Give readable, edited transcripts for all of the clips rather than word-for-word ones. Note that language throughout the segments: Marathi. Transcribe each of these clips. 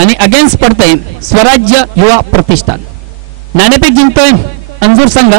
आणि अगेन्स्ट पडतंय स्वराज्य युवा प्रतिष्ठान. नाणेफेक जिंकतोय अंजूर संघ.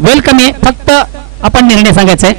वेलकम आहे, फक्त आपण निर्णय सांगायचा आहे.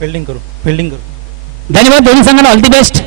फिल्डिंग करू. धन्यवाद दोन्ही संघांना, ऑल दी बेस्ट.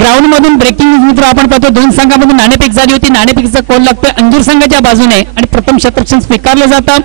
ग्राउंड मधून ब्रेकिंग न्यूज मित्र आपण पाहतो दोन संघांमधून नाणेफेक झाली होती. नाणेफेकीचा कोल लागतोय अंजूर संघाच्या बाजूने आणि प्रथम क्षेत्ररक्षण स्वीकारलं जातं,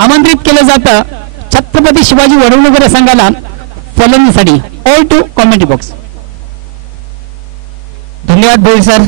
आमंत्रित केलं जातं छत्रपती शिवाजी वडवणूकर संघाला फलंदाजीसाठी. All to commentary box. धन्यवाद बोल सर.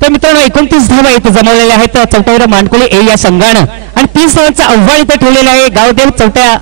तर मित्रांनो 29 धावा इथे जमवलेल्या आहेत चौथ्यावर मानकोले ए या संघानं आणि 30 धावांचा आव्हान इथे ठेवलेला आहे गावदेव चौथ्या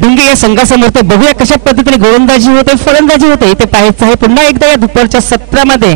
डुंगे या संघासमोर. तर बघूया कशा पद्धतीने गोलंदाजी होते फलंदाजी होते इथे पाहायचं आहे. पुन्हा एकदा या दुपारच्या सत्रामध्ये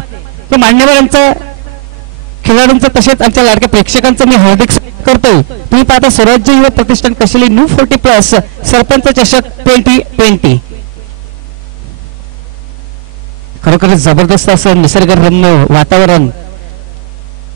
तो मान्यवरांचं खेळाडूंचं तसेच आमच्या लाडक्या प्रेक्षकांचं मी हार्दिक करतोय. तुम्ही पाहता स्वराज्य युवा प्रतिष्ठान कशेली न्यू 40+ सरपंच चषक 2020. खरोखरच जबरदस्त असं निसर्गरम्य वातावरण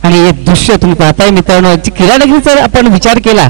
आणि हे दृश्य तुम्ही पाहताय मित्रांनो. क्रीडानगरीचा आपण विचार केला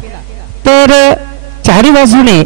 तर चारी बाजूने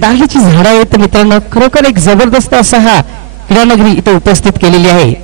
दाहीची झाडं आहेत मित्रांनो. खरोखर एक जबरदस्त असा हा क्रीडानगरी इथे उपस्थित केलेली आहे.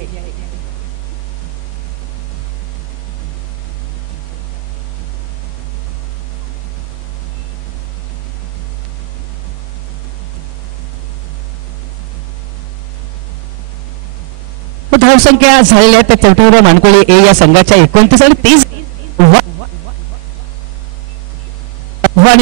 धावसंख्या झालेल्या आहेत चौथ्यावर मानकोळे ए या संघाच्या 29 आणि 30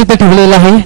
इथे ठेवलेलं आहे.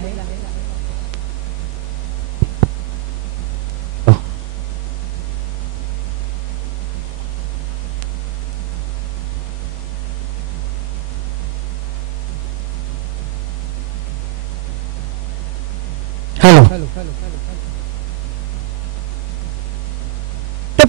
हॅलो,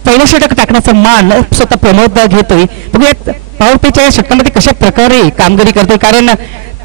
पहिलं षटक टाकण्याचा मान स्वतः प्रमोद घेतोय. बघूया पॉवर प्लेच्या या षटकामध्ये कशा प्रकारे कामगिरी करते. कारण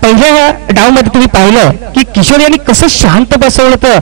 पहिल्या डावमध्ये तुम्ही पाहिलं की किशोर यांनी कसं शांत बसवलं तर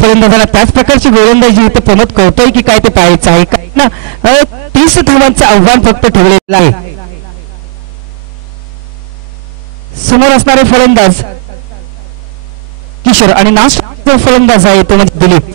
फलंदाजाला त्याच प्रकारची गोलंदाजी इथे प्रमोद करतोय की काय ते पाहायचं आहे. कारण 30 धावांचं आव्हान फक्त ठेवलेलं आहे. समोर असणारे फलंदाज किशोर आणि नास्ट फलंदाज आहे तो म्हणजे दिलीप.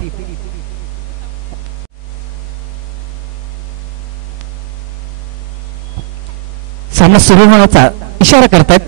सामना सुरू होण्याचा इशारा करतात.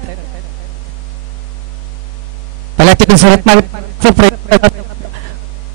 त्याला तिथे सुरत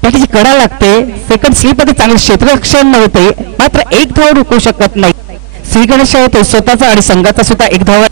त्याची कडा लागते. सेकंड स्लीप मध्ये चांगलं क्षेत्ररक्षण नव्हते मात्र एक धाव रोखू शकत नाही. श्रीगणेश होते स्वतःचा आणि संघाचा सुद्धा एक धाव.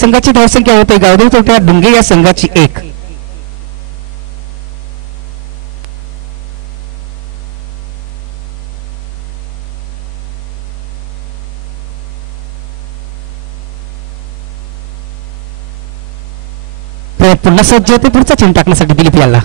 संघाची धावसंख्या होते गावदेव चौथ्या डुंगे या संघाची 1. पुन्हा सज्ज होते पुढचा चेंडू टाकण्यासाठी दिलीप याला.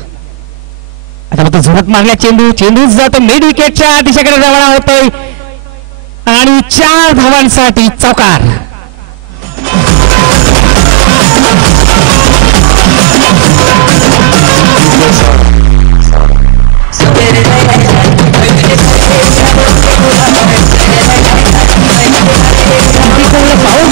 आता मग झोरात मारल्या चेंडू जातो मिड विकेटच्या दिशेकडे रवाना होतोय आणि 4 धावांसाठी चौकार.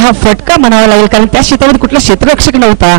हा फटका म्हणावा लागेल कारण त्या क्षेत्रामध्ये कुठला क्षेत्ररक्षक नव्हता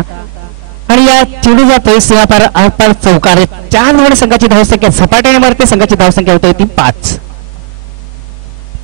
आणि या चेंडू जातोय सीमापार आरपार चौकार. 4 धावांनी संघाची धावसंख्या झपाट्याने मारते. संघाची धावसंख्या होते ती 5.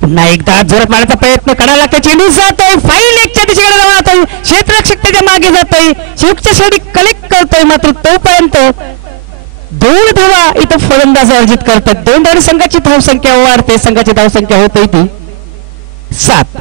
पुन्हा एकदा जोरात मारण्याचा प्रयत्न करायला लागतो. चेंडू जातोय फाईल एकच्या दिशेकडे जातोय. क्षेत्ररक्षक त्याच्या मागे जातोय. शेवटच्या शेवटी कलेक्ट करतोय मात्र तोपर्यंत 2 धावा इथं फलंदाज अर्जित करतात. 2 धावांनी संघाची धावसंख्या वाढते. संघाची धावसंख्या होते ती 7.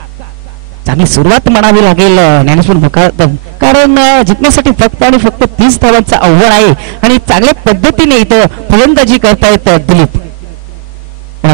चांगली सुरुवात म्हणावी लागेल ज्ञानेश्वर मुखार्दम कारण जिंकण्यासाठी फक्त आणि फक्त 30 धावांचं आव्हान आहे आणि चांगल्या पद्धतीने इथं फलंदाजी करतायत दिलीप.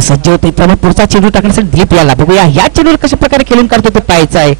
सज्ज होते त्यामुळे पुढचा चेंडू टाकण्यासाठी दिलीप याला. बघूया या चेंडूवर कशा प्रकारे खेळून काढतो ते पाहायचं आहे.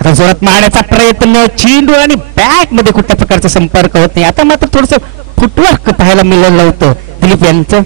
आता जोरात मारण्याचा प्रयत्न. चेंडू आणि बॅट मध्ये कुठल्या प्रकारचा संपर्क होत नाही. आता मात्र थोडस फुटवर्क पाहायला मिळालं होतं दिलीप यांचं.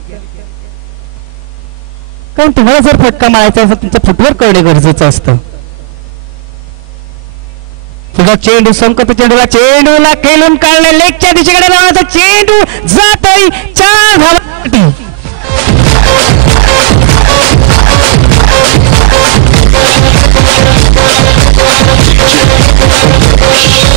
कारण तुम्हाला जर फटका मारायचा असेल तुमचं फुटवर्क करणे गरजेचं असतं. तुझा चेंडू संकट चेंडूला खेळून काढले लेगच्या दिशेकडे लावायचा चेंडू जातोय 4 धावांसाठी.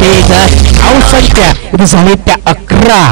धावसंख्या इथे झाली त्या 11.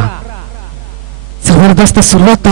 जबरदस्त सुरुवात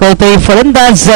कळतोय फलंदाज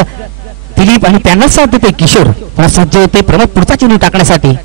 दिलीप आणि त्यांना साथ देते किशोर. सज्ज होते प्रमोद पुढचा चेंडू टाकण्यासाठी.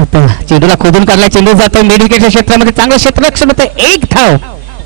आता चेंडूला खोदून काढला, चेंडू जातो मिड विकेटच्या क्षेत्रामध्ये, चांगलं क्षेत्ररक्षण होतं. 1 धाव.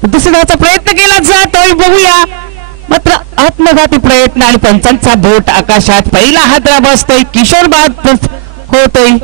दुसऱ्या धावाचा प्रयत्न केला जातोय, बघूया मात्र आत्मघाती प्रयत्न आणि पंचांचा बोट आकाशात. पहिला हादरा बसतोय, किशोर बाद होतोय.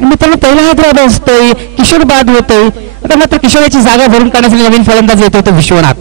मित्रांनो पहिला हादरा बसतोय, किशोर बाद होतोय. आता मात्र किशोराची जागा भरून काढण्यासाठी नवीन फलंदाज येतो तो विश्वनाथ.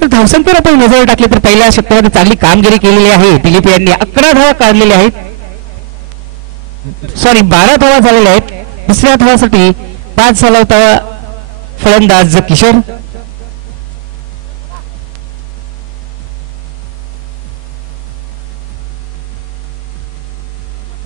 तर धावसंख्येवर आपण नजर टाकली तर पहिल्या षटकामध्ये चांगली कामगिरी केलेली आहे. दिलीप यांनी 11 धावा काढलेल्या आहेत, 12 धावा झालेल्या आहेत. दुसऱ्या धावासाठी 5 झाला होता फलंदाज किशोर.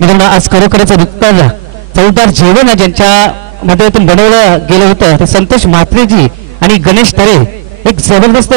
मित्रांनो आज खरोखरच उत्तर चौदार जेवण ज्यांच्या मदतीतून बनवलं गेलं होतं ते संतोष म्हात्रेजी आणि गणेश तरे. एक जबरदस्त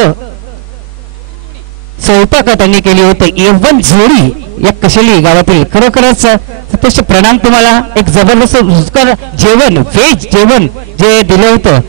स्वयंपाक त्यांनी केली होती. यवन जोडी या कशेली गावातील. खरोखरच संतोष प्रणाम तुम्हाला. एक जबरदस्त रुचकर जेवण, व्हेज जेवण जे दिलं होतं,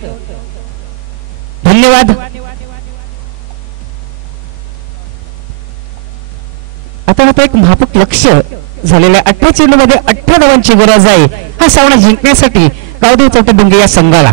धन्यवाद. आता मात्र एक माफक लक्ष झालेल्या 18 चेंडूमध्ये 18 धावांची गरज आहे हा सामना जिंकण्यासाठी गावदेव चौटडुंगे या संघाला.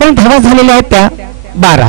कारण धावा झालेल्या आहेत त्या 12.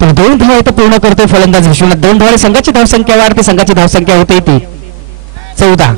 तो 2 धावा इथं पूर्ण करतोय फलंदाज विश्वनाथ. 2 धावाने संघाची धावसंख्या वाढते, संघाची धावसंख्या होते ती 14.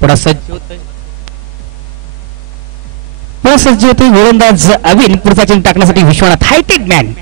पुढा सज्ज होते गोलंदाज अविन. पुढचा चेंडू टाकण्यासाठी विश्वनाथ हायटेड मॅन.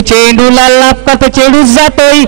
चेंडूला लाभ करतो, चेंडू जातोय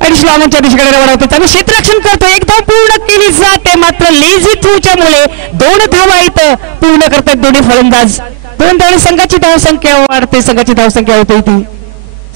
आणि श्लामनच्या दिशेकडे रवाना होतो. क्षेत्ररक्षण करतो, 1 धाव पूर्ण केली जाते. मात्र लेझी थ्रूच्या मुळे 2 धावा इथं पूर्ण करतात दोन्ही फलंदाज. 2 धावांनी संघाची धावसंख्या वाढते, संघाची धावसंख्या होते ती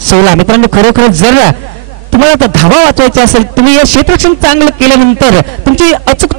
16. मित्रांनो खरोखर जर तुम्हाला आता धावा वाचवायचा असेल, तुम्ही या क्षेत्ररक्षण चांगलं केल्यानंतर तुमची अचूक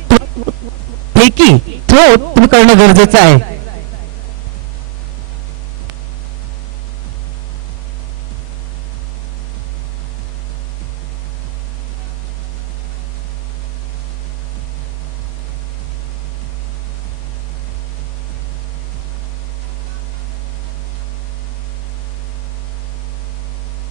फेकी थ्रो तुम्ही करणं गरजेचं आहे.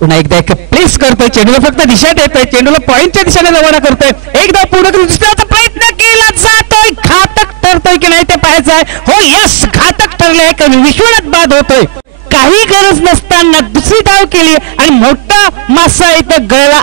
पुन्हा एकदा एक प्लेस करतोय, चेंडूला फक्त दिशा देतोय, चेंडूला पॉइंटच्या दिशेने रवाना करतोय. एकदा पूर्ण दुसऱ्याचा प्रयत्न केला जातोय, घातक ठरतोय की नाही ते पाहायचं आहे. हो यस, घातक ठरलंय कारण विश्वनाथ बाद होतोय. काही गरज नसताना दुसरी धाव केली आणि मोठा मासा इथं गळला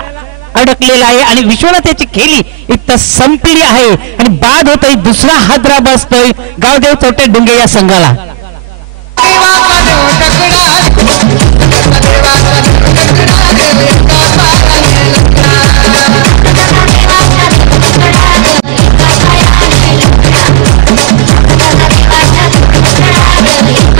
अडकलेला आहे आणि विश्वनाथ याची खेळी इथं संपली आहे आणि बाद होतोय. दुसरा हादरा बसतोय गावदेव चौटडुंगे या संघाला.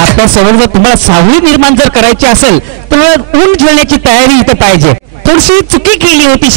आपल्या समोर जर तुम्हाला सावली निर्माण जर करायची असेल तर ऊन झेलण्याची तयारी इथं पाहिजे. थोडीशी चुकी केली होती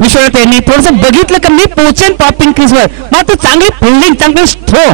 विश्वनाथ यांनी. थोडस बघितलं का मी पोचेन टॉपिंग क्रीजवर, मात्र चांगली फिल्डिंग, चांगली थ्रो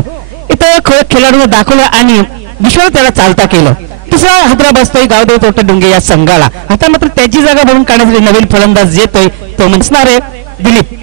इथं खेळाडूने दाखवलं आणि विश्वनाथ त्याला चालता केलं. दुसरा हादरा बसतोय गावदेव चौटडुंगे या संघाला. आता मात्र त्याची जागा भरून काढण्यासाठी नवीन फलंदाज येतोय, तो म्हणणार आहे दिलीप.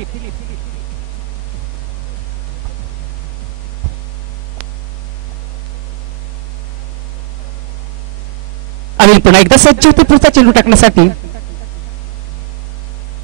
अनिल पुन्हा एकदा सज्ज होते पुढचा चेंडू टाकण्यासाठी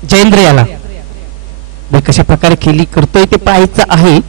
जयेंद्र याला. कशा प्रकारे खेळी करतोय ते पाहायचं आहे.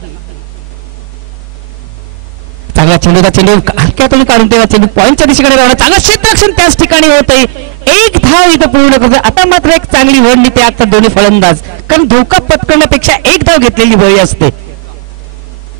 चांगला चेंडूचा चेंडू हलक्यातून काढून तेव्हा चेंडू पॉईंटच्या दिशेकडे राहणार. चांगलं क्षेत्ररक्षण त्याच ठिकाणी होतंय. एक धाव इथं पूर्ण करतोय. आता मात्र एक चांगली वडणी ते आता दोन्ही फलंदाज, कारण धोका पत्करण्यापेक्षा एक धाव घेतलेली बळी असते.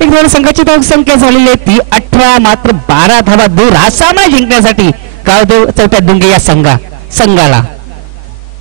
एक दोन संघाची धाव संख्या झालेली आहे ती 18, मात्र 12 धावा दूर हा सामना जिंकण्यासाठी गावदेव चौथ्या डुंगे या संघाला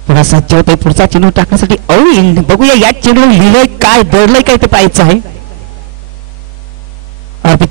पुन्हा सज्ज होतोय पुढचा चेंडू टाकण्यासाठी. बघूया या चेंडू लिहिलंय काय, दडलंय काय ते पाहायचं आहे.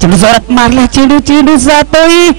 चेंडू जोरात मारला, चेंडू जातोय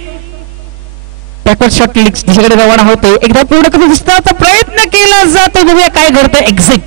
बॅकवर्ड शॉट दिशेकडे रवाना होतोय. एकदा पूर्ण करून दिसण्याचा प्रयत्न केला जातोय. बघूया काय घडतंय. एक्झिट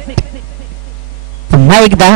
पुन्हा एकदा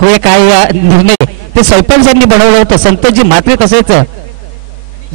होय. काय निर्णय ते सरपंचांनी बनवलं होतं. संतोषजी म्हात्रे तसेच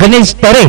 गणेश तरे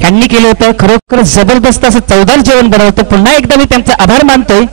यांनी केलं होतं. खरोखर जबरदस्त असं चवदार जेवण बनवतं. पुन्हा एकदा मी त्यांचा आभार मानतोय.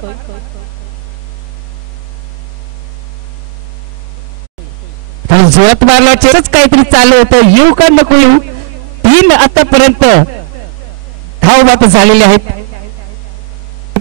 जोरात मारल्याचेच काहीतरी चालू होतं. येऊ का नको येऊ, 3 आतापर्यंत धावबाद झालेले आहेत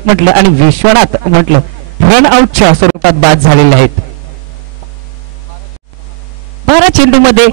म्हटलं आणि विश्वनाथ म्हटलं रन आउटच्या स्वरूपात बाद झालेले आहेत. 12 चेंडू मध्ये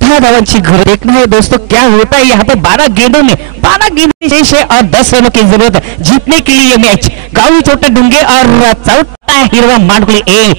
10 धावांची घर. एक नहीं दोस्तों, क्या होता है यहाँ पे 12 गेंदों में 12 गेंदें शेष है और 10 रनों की जरूरत जीतने के लिए ये मैच. गावी छोटा डुंगे और चौथा हिरवा मानकुली ए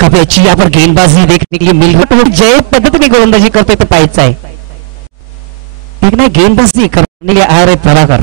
कभी अच्छी यहाँ पर गेंदबाजी देखने के लिए मिल रही. जय पद्धति में गोलंदाजी करते तो पाहायचं आहे. एक ना गेंदबाजी करने के आ रहे प्रभाकर.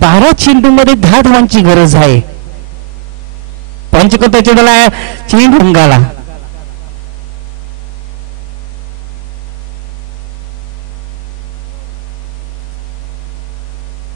12 चेंडू मध्ये 10 धावांची गरज आहे. पंच करतो चेंडूला, चेंडू रंगाला.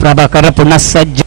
प्रभाकर पुन्हा सज्ज.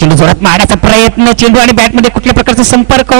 चेंडू जोरात मारण्याचा प्रयत्न. चेंडू आणि बॅट मध्ये कुठल्या प्रकारचा संपर्क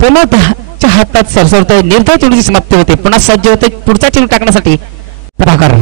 पुन्हा त्याच्या हातात सरसरतोय. निर्धाव चेंडूची समाप्ती होते. पुन्हा सज्ज होते पुढचा चेंडू टाकण्यासाठी प्रभाकर.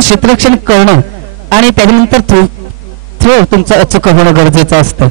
क्षेत्ररक्षण करणं आणि त्यानंतर थ्रो तुमचं अचूक होणं गरजेचं असतं.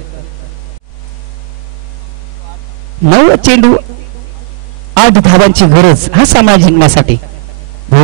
9 चेंडू 8 धावांची गरज हा सामना जिंकण्यासाठी.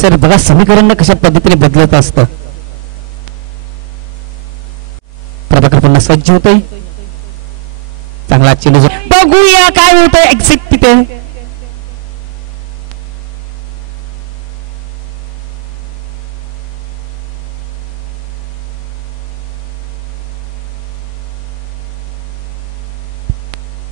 सर बघा समीकरण कशा पद्धतीने बदलत असतं. प्रभाकर पुन्हा सज्ज होतोय. चांगला चेंडू. बघूया काय होतंय. एक्झिट तिथे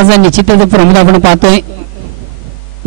आज निश्चितच प्रमुख आपण पाहतोय.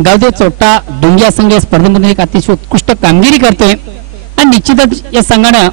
गावदेव चोट्टा डोंगिया संघ या स्पर्धेमध्ये एक अतिशय उत्कृष्ट कामगिरी करतोय आणि निश्चितच या संघानं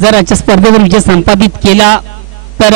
जर याच्या स्पर्धेवर विजय संपादित केला तर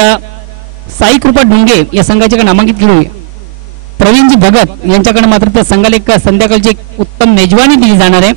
साई कृपा डोंगे या संघाचे नामांकित खेळू प्रवीणजी भगत यांच्याकडे मात्र त्या संघाला एक संध्याकाळची एक उत्तम मेजवानी दिली जाणार आहे.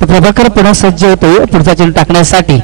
प्रभाकर पुन्हा सज्ज होतोय पुढचा चेंडू टाकण्यासाठी.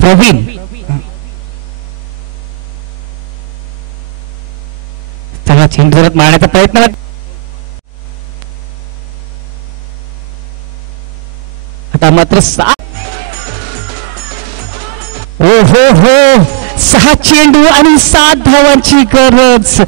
प्रवीण चांगला चेंडू जोरात मारण्याचा प्रयत्न. आता मात्र 6 चेंडू आणि 7 धावांची गरज.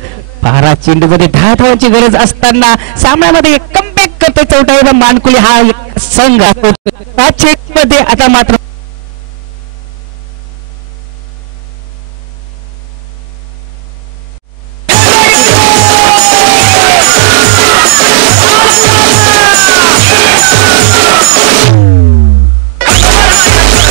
12 चेंडू मध्ये 10 धावांची गरज असताना सामन्यामध्ये कमबॅक करतो चौथा मानकुली हा संघ. चेंडू मध्ये आता मात्र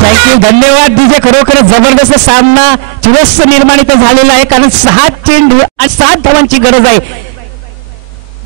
थँक्यू धन्यवाद डीजे. खरोखर जबरदस्त सामना चिरस निर्माण इथं झालेला आहे कारण 6 चेंडू आणि 7 धावांची गरज आहे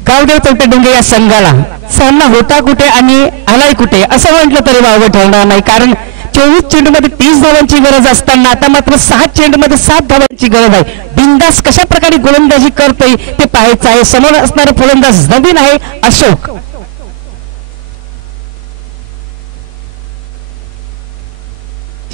गावदेव चौटे डोंगे या संघाला. सामना होता कुठे आणि आलाय कुठे असं म्हटलं तरी वावगं ठरणार नाही कारण 24 चेंडूमध्ये 30 धावांची गरज असताना आता मात्र 6 चेंडूमध्ये 7 धावांची गरज आहे. बिंदास कशा प्रकारे गोलंदाजी करतोय ते पाहायचं आहे. समोर असणारे फलंदाज नवीन आहे अशोक.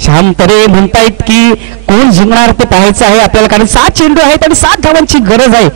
श्याम तरे म्हणतायत की कोण जिंकणार ते पाहायचं आहे आपल्याला, कारण 7 चेंडू आहेत आणि 7 धावांची गरज आहे.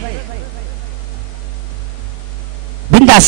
बिंदास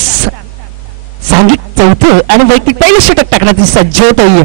सांघिक चौथं आणि वैयक्तिक पहिलं षटक टाकण्याची सज्ज होतोय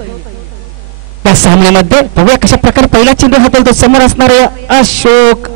या सामन्यामध्ये. बघूया कशा प्रकारे पहिला चेंडू हाताळतो समोर असणारे अशोक,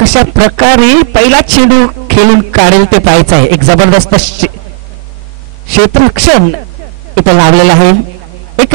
कशा प्रकारे पहिला चेंडू खेळून काढेल ते पाहायचं आहे. एक जबरदस्त क्षेत्ररक्षण इथं लावलेलं आहे, एक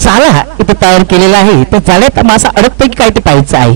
जाळा इथं तयार केलेला आहे. त्या जाळ्यात मासा अडकतोय की काय ते पाहायचं आहे.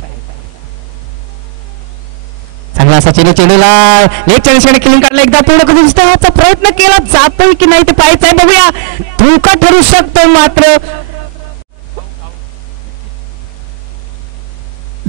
चांगला असा चेंडूला लेगच्या दिशेने खेळून काढला, एकदा पूर्ण करून दिसण्याचा प्रयत्न केला जातोय की नाही ते पाहायचं आहे. बघूया धोका ठरू शकतो, मात्र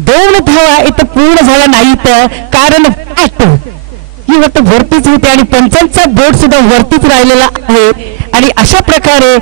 2 धावा इथं पूर्ण झाला नाहीत, कारण ही फक्त वरतीच होते आणि पंचांचा बोर्ड सुद्धा वरतीच राहिलेला आहे. आणि अशा प्रकारे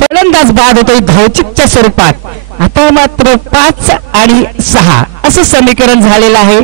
फलंदाज बाद होतोय धावचीच्या स्वरूपात. आता मात्र 5 आणि 6 असं समीकरण झालेलं आहे.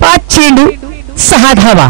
5 चेंडू 6 धावा.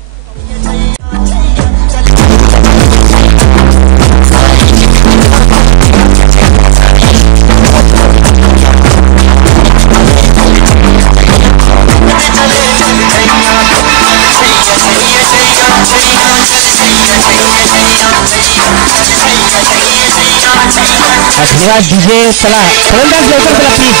धन्यवाद डीजे. चला फलंदाज लवकर चला प्लीज,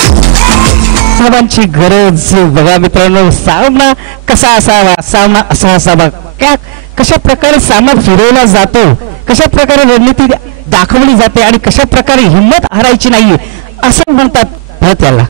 सर्वांची गरज. बघा मित्रांनो, सामना कसा असावा, सामना असा असावा, क्या कशा प्रकारे सामना फिरवला जातो, कशा प्रकारे रणनीती दाखवली जाते आणि कशा प्रकारे हिंमत हारायची नाही असं म्हणतात त्याला.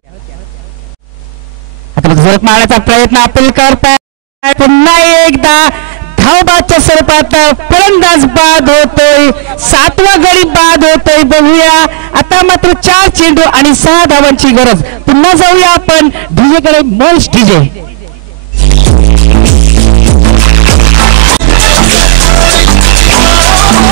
आता जोरात मारण्याचा प्रयत्न अपील करताय, पुन्हा एकदा धावबादच्या स्वरूपात फलंदाज बाद होतोय, 7वा गडी बाद होतोय. बघूया आता मात्र 4 चेंडू आणि 6 धावांची गरज. पुन्हा जाऊया आपण डीजेकडे. मंच डीजे.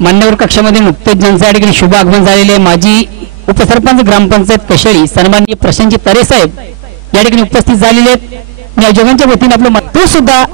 मान्यवर कक्षामध्ये नुकतेच जनता ठिकाणी शुभ आगमन झालेले माजी उपसरपंच ग्रामपंचायत कशेळी सन्माननीय प्रशांतजी तरे साहेब या ठिकाणी उपस्थित झालेले आहेत. या जोगांच्या वतीने आपलं मत सुद्धा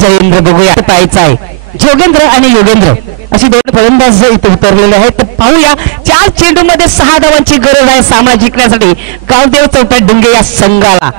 जयेंद्र बघूया पाहायचं आहे. जोगेंद्र आणि योगेंद्र अशी 2 फलंदाज इथे उतरलेले आहेत. तर पाहूया 4 चेंडू मध्ये 6 धावांची गरज आहे सामना जिंकण्यासाठी. गावदेव चौथा डुंगे या संघाला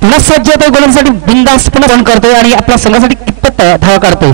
पुन्हा सज्ज होतोय गोलंदाजीसाठी. बिंदास पुन्हा रन करतोय आणि आपल्या संघासाठी कितपत धावा काढतोय.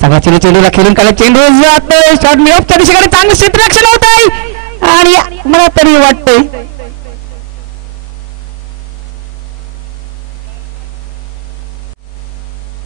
चांगला चेंडूला खेळून काढला, चेंडू जातोय शॉर्ट मिडऑफच्या दिशेकडे. चांगलं क्षेत्ररक्षण होत आहे आणि मला तरी वाटतंय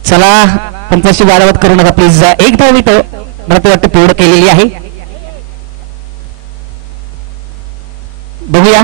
चला 85 वाढवत करू नका प्लीज. एक धाव इथं मला ते वाटतं पूर्ण केलेली आहे. बघूया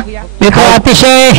अतिशय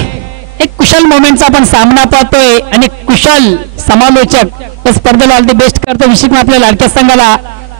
एक कुशल मोमेंटचा आपण सामना पाहतोय आणि कुशल समालोचक या स्पर्धेला ऑल द बेस्ट करतो. विशेष आपल्या लाडक्या संघाला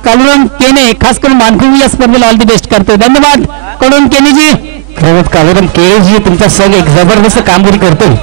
कालुरम केने खास करून मानकुंग या स्पर्धेला ऑल द बेस्ट करतो. धन्यवाद कालुरम केनेजी. खरंच कालुरम केनेजी तुमचा संघ एक जबरदस्त कामगिरी करतोय.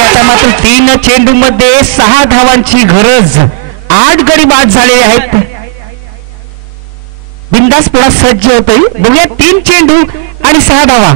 आता मात्र 3 चेंडू मध्ये 6 धावांची गरज. 8 गडी बाद झालेले आहेत. बिंदास पुन्हा सज्ज होतोय. बघूया 3 चेंडू आणि 6 धावा.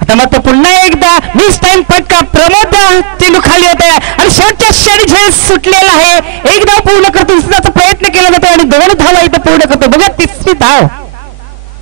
आता मात्र पुन्हा एकदा मिस टाइम फटका. प्रमोद चेंडू खाली होत आहे आणि शेवटच्या क्षणी झेल सुटलेला आहे. एक धाव पूर्ण करतो, दुसऱ्याचा प्रयत्न केला जातो आणि 2 धावा इथं पूर्ण करतो. बघा 3री धाव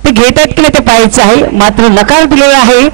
ते घेत आहेत की नाही ते पाहायचं आहे. मात्र नकार दिलेला आहे.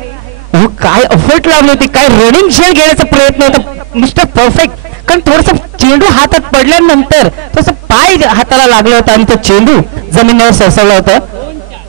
काय एफर्ट लावले होते, काय रनिंग शेअर घेण्याचा प्रयत्न होता मिस्टर परफेक्ट. कारण थोडस चेंडू हातात पडल्यानंतर थोडस पाय हाताला लागला होता आणि तो चेंडू जमिनीवर सरसवला होता.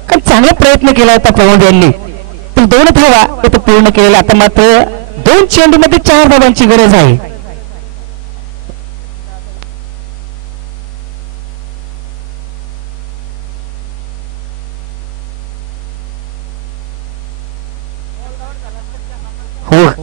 कारण चांगला प्रयत्न केला होता प्रमोद यांनी. तर 2 धावा इथं पूर्ण केलेला. आता मात्र 2 चेंडू मध्ये 4 धावांची गरज आहे.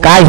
काय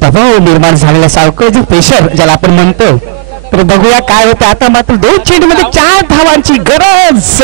दबाव निर्माण झालेला सावकाळचं प्रेशर ज्याला आपण म्हणतो. तर बघूया काय होते. आता मात्र 2 चेंडूमध्ये 4 धावांची गरज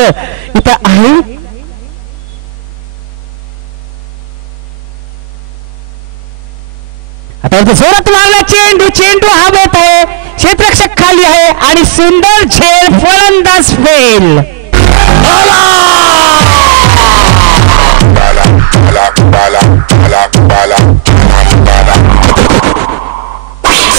इथं आहे. आता जोरात मारला चेंडू, चेंडू हवेत आहे, क्षेत्ररक्षक खाली आहे आणि सुंदर झेल, फलंदाज फेल.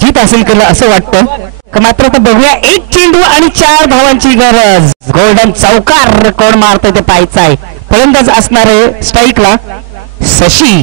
जीत हासिल केलं असं वाटतं का. मात्र आता बघूया 1 चेंडू आणि 4 धावांची गरज. गोल्डन चौकार कोण मारतोय ते पाहायचं आहे. फलंदाज असणार आहे स्ट्राईकला शशी.